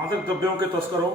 मादक द्रव्यों के तस्करों,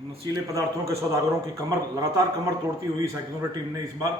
नशीले पदार्थों के सौदागरों की लगातार कमर तोड़ती हुई सेक्युलर टीम ने इस बार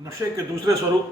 नशे के दूसरे स्वरूप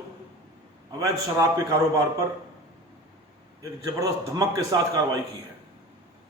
अवैध शराब के कारोबार पर एक जबरदस्त धमक के साथ कार्रवाई की है।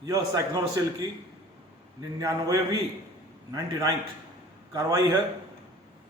यह सेक्युलर सेल की 99वीं कार्रवाई है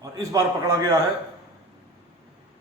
और इस बार पकड़ा गया है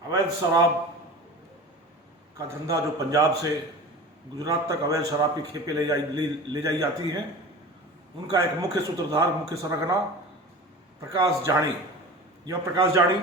अवैध शराब का धंधा जो पंजाब से गुजरात तक अवैध शराब की खेपें ले जाई जाती हैं। उनका एक मुख्य सूत्रधार, मुख्य सरगना प्रकाश जानी। यह प्रकाश जानी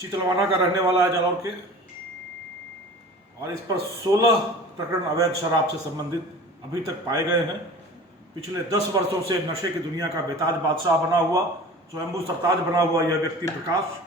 चितलवाना का रहने वाला है, जालौर के, और इस पर 16 प्रकरण अवैध शराब से संबंधित अभी तक पाए गए हैं। पिछले 10 वर्षों से नशे की दुनिया का बेताज बादशाह बना हुआ, स्वयंभू सरताज बना हुआ यह व्यक्ति प्रकाश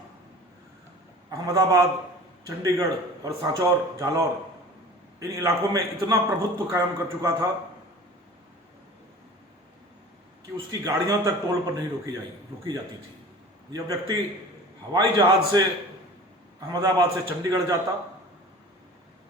अहमदाबाद, चंडीगढ़ और सांचौर, जालौर, इन इलाकों में इतना प्रभुत्व कायम कर चुका था कि उसकी गाड़ियां तक टोल पर नहीं रोकी जाती थी। यह व्यक्ति हवाई जहाज से अहमदाबाद से चंडीगढ़ जाता,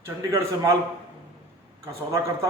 चंडीगढ़ से माल का सौदा करता,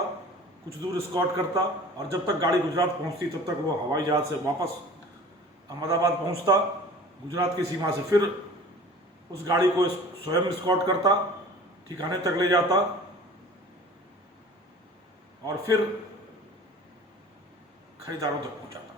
कुछ दूर स्कॉट करता, और जब तक गाड़ी गुजरात पहुंचती तब तक वो हवाई जहाज से वापस अहमदाबाद पहुंचता। गुजरात की सीमा से फिर उस गाड़ी को स्वयं स्कॉट करता, ठिकाने तक ले जाता और फिर खरीदारों तक पहुंचाता।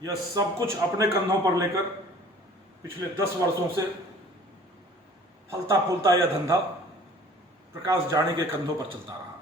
यह सब कुछ अपने कंधों पर लेकर पिछले 10 वर्षों से फलता फूलता यह धंधा प्रकाश जानी के कंधों पर चलता रहा।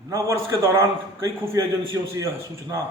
9 वर्ष के दौरान कई खुफिया एजेंसियों से यह सूचना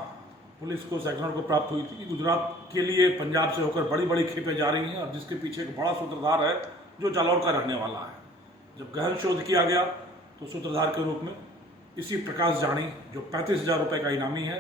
पुलिस को, सेक्टर को प्राप्त हुई थी कि गुजरात के लिए पंजाब से होकर बड़ी बड़ी खेपें जा रही हैं और जिसके पीछे एक बड़ा सूत्रधार है जो जालौर का रहने वाला है। जब गहन शोध किया गया तो सूत्रधार के रूप में इसी प्रकाश जानी, जो 35,000 रुपये का इनामी है,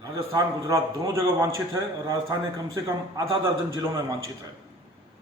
राजस्थान गुजरात दोनों जगह वांछित है और राजस्थान में कम से कम आधा दर्जन जिलों में वांछित है,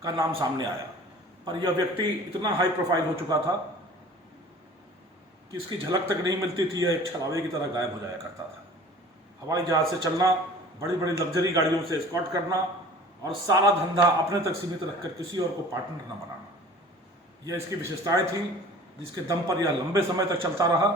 का नाम सामने आया। पर यह व्यक्ति इतना हाई प्रोफाइल हो चुका था कि इसकी झलक तक नहीं मिलती थी। यह एक छलावे की तरह गायब हो जाया करता था। हवाई जहाज से चलना, बड़ी बड़ी लग्जरी गाड़ियों से एस्कॉर्ट करना और सारा धंधा अपने तक सीमित रखकर किसी और को पार्टनर न बनाना, यह इसकी विशेषताएं थी, जिसके दम पर यह लंबे समय तक चलता रहा।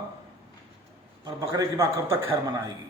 पर बकरे की मां कब तक खैर मनाएगी।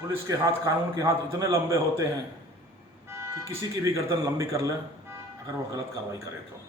पुलिस के हाथ, कानून के हाथ इतने लंबे होते हैं कि किसी की भी गर्दन लंबी कर लें अगर वो गलत कार्रवाई करे तो।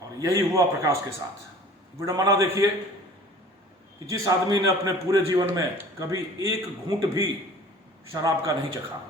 और यही हुआ प्रकाश के साथ। विडंबना देखिए कि जिस आदमी ने अपने पूरे जीवन में कभी एक घूंट भी शराब का नहीं चखा,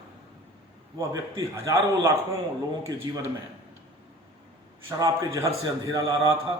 वह व्यक्ति हजारों लाखों लोगों के जीवन में शराब के जहर से अंधेरा ला रहा था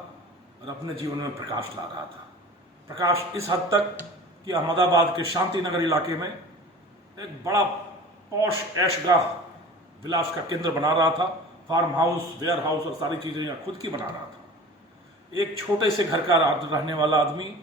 और अपने जीवन में प्रकाश ला रहा था। प्रकाश इस हद तक कि अहमदाबाद के शांति नगर इलाके में एक बड़ा पॉश ऐशगाह विलास का केंद्र बना रहा था। फार्म हाउस, वेयर हाउस और सारी चीजें यहाँ खुद की बना रहा था। एक छोटे से घर का रहने वाला आदमी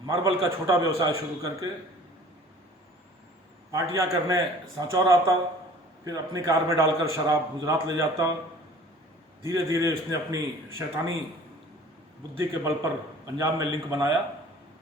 मार्बल का छोटा व्यवसाय शुरू करके पार्टियां करने सांचौर आता, फिर अपनी कार में डालकर शराब गुजरात ले जाता। धीरे धीरे उसने अपनी शैतानी बुद्धि के बल पर पंजाब में लिंक बनाया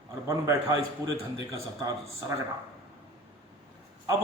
और बन बैठा इस पूरे धंधे का सरगना। अब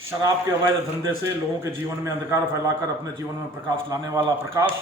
शराब के अवैध धंधे से लोगों के जीवन में अंधकार फैलाकर अपने जीवन में प्रकाश लाने वाला प्रकाश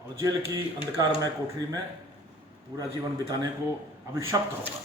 और जेल की अंधकारमय कोठरी में पूरा जीवन बिताने को अभिशप्त होगा।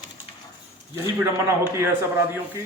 यही विडंबना होती है ऐसे अपराधियों की,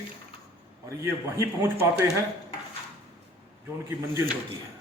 और ये वहीं पहुंच पाते हैं जो उनकी मंजिल होती है।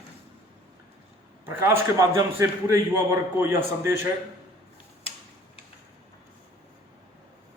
प्रकाश के माध्यम से पूरे युवा वर्ग को यह संदेश है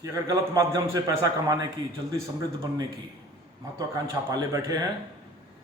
कि अगर गलत माध्यम से पैसा कमाने की, जल्दी समृद्ध बनने की महत्वाकांक्षा पाले बैठे हैं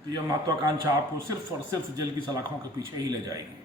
तो यह महत्वाकांक्षा आपको सिर्फ और सिर्फ जेल की सलाखों के पीछे ही ले जाएगी।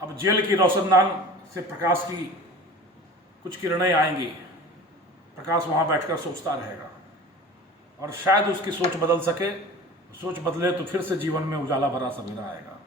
अब जेल की रोशनदान से प्रकाश की कुछ किरणें आएंगी। प्रकाश वहां बैठकर सोचता रहेगा और शायद उसकी सोच बदल सके। सोच बदले तो फिर से जीवन में उजाला भरा सवेरा आएगा।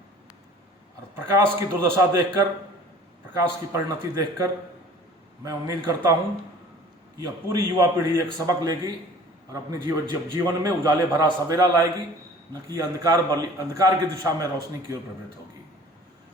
और प्रकाश की दुर्दशा देखकर, प्रकाश की परिणति देखकर मैं उम्मीद करता हूं कि यह पूरी युवा पीढ़ी एक सबक लेगी और अपने जीवन में उजाले भरा सवेरा लाएगी, न कि अंधकार की दिशा में रोशनी की ओर प्रवृत्त होगी।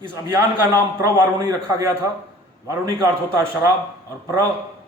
इस अभियान का नाम प्रवारुणी रखा गया था। वारुणी का अर्थ होता है शराब और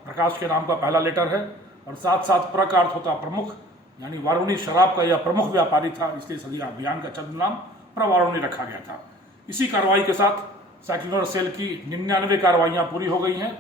प्रकाश के नाम का पहला लेटर है, और साथ साथ प्र का अर्थ होता है प्रमुख, यानी वारुणी शराब का यह प्रमुख व्यापारी था, इसलिए सदी अभियान का चंद नाम प्रवारुणी रखा गया था। इसी कार्रवाई के साथ साइक्लोर सेल की 99 कार्रवाइयां पूरी हो गई हैं।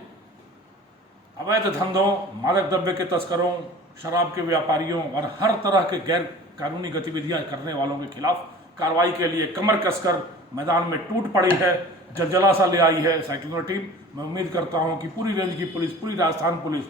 अवैध धंधों, मादक द्रव्य के तस्करों, शराब के व्यापारियों और हर तरह के गैर कानूनी गतिविधियां करने वालों के खिलाफ कार्रवाई के लिए कमर कसकर मैदान में टूट पड़ी है, जलजला सा ले आई है साइक्लोर टीम। मैं उम्मीद करता हूं कि पूरी रेंज की पुलिस, पूरी राजस्थान पुलिस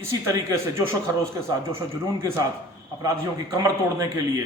इसी तरीके से जोशो खरोश के साथ, जोशो जुनून के साथ अपराधियों की कमर तोड़ने के लिए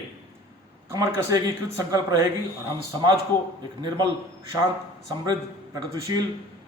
कमर कसेगी, कृत संकल्प रहेगी और हम समाज को एक निर्मल, शांत, समृद्ध, प्रगतिशील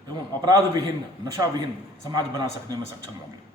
एवं अपराध विहीन, नशा विहीन समाज बना सकने में सक्षम होंगे।